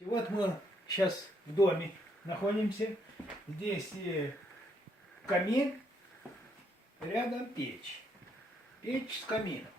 Вот мы сейчас в доме находимся. Здесь камин, рядом печь. Печь с камином.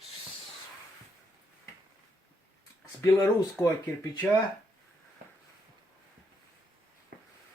С белорусского кирпича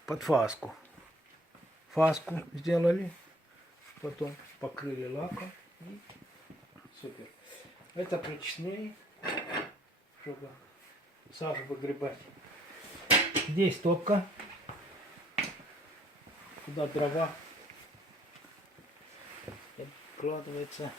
под фаску. Фаску сделали, потом покрыли лаком. И супер. Это прочнее, чтобы сажу выгребать. Здесь топка, куда дрова вкладывается.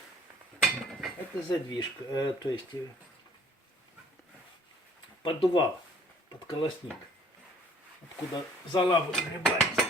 Это задвижка, то есть поддувал под колосник, откуда зола выгребается.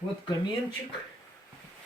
Вот каминчик,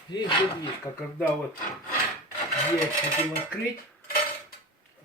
здесь задвижка. Когда вот дверь хотим открыть,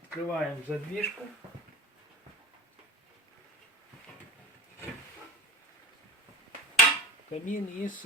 открываем задвижку. Камин из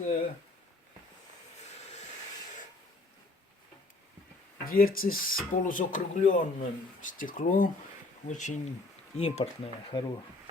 дверцы с полузакругленным стеклом. Очень импортная,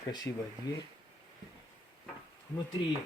красивая дверь. Внутри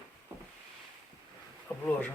обложен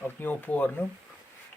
огнеупорным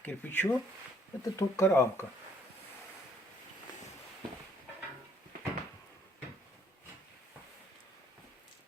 кирпичом. Это только рамка.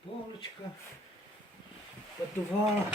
Полочка, поддувало.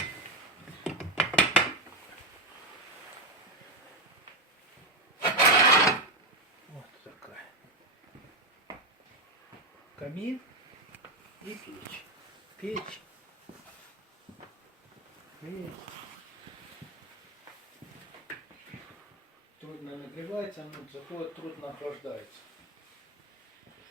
Вот такая. Камин и печь. Печь. Трудно нагревается, но зато трудно охлаждается.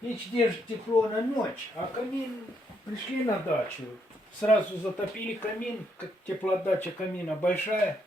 Печь держит тепло на ночь, а камин пришли на дачу, сразу затопили камин, как теплоотдача камина большая,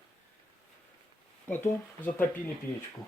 потом затопили печку.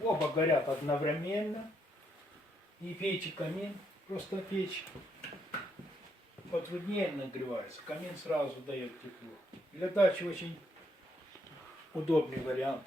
Оба горят одновременно, и печь и камин, просто печь потруднее нагревается, камин сразу дает тепло. Для дачи очень удобный вариант.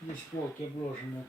Здесь полки обложены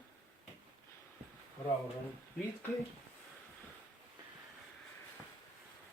мраморной плиткой.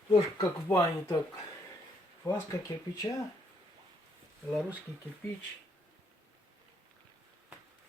Тоже как в бане, так фаска кирпича, белорусский кирпич,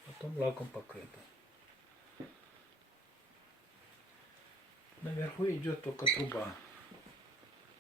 потом лаком покрыто. Наверху идет только труба.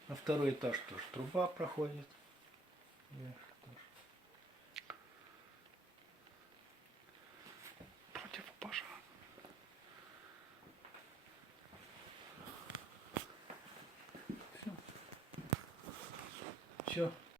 На второй этаж тоже труба проходит. Противопожар. Все.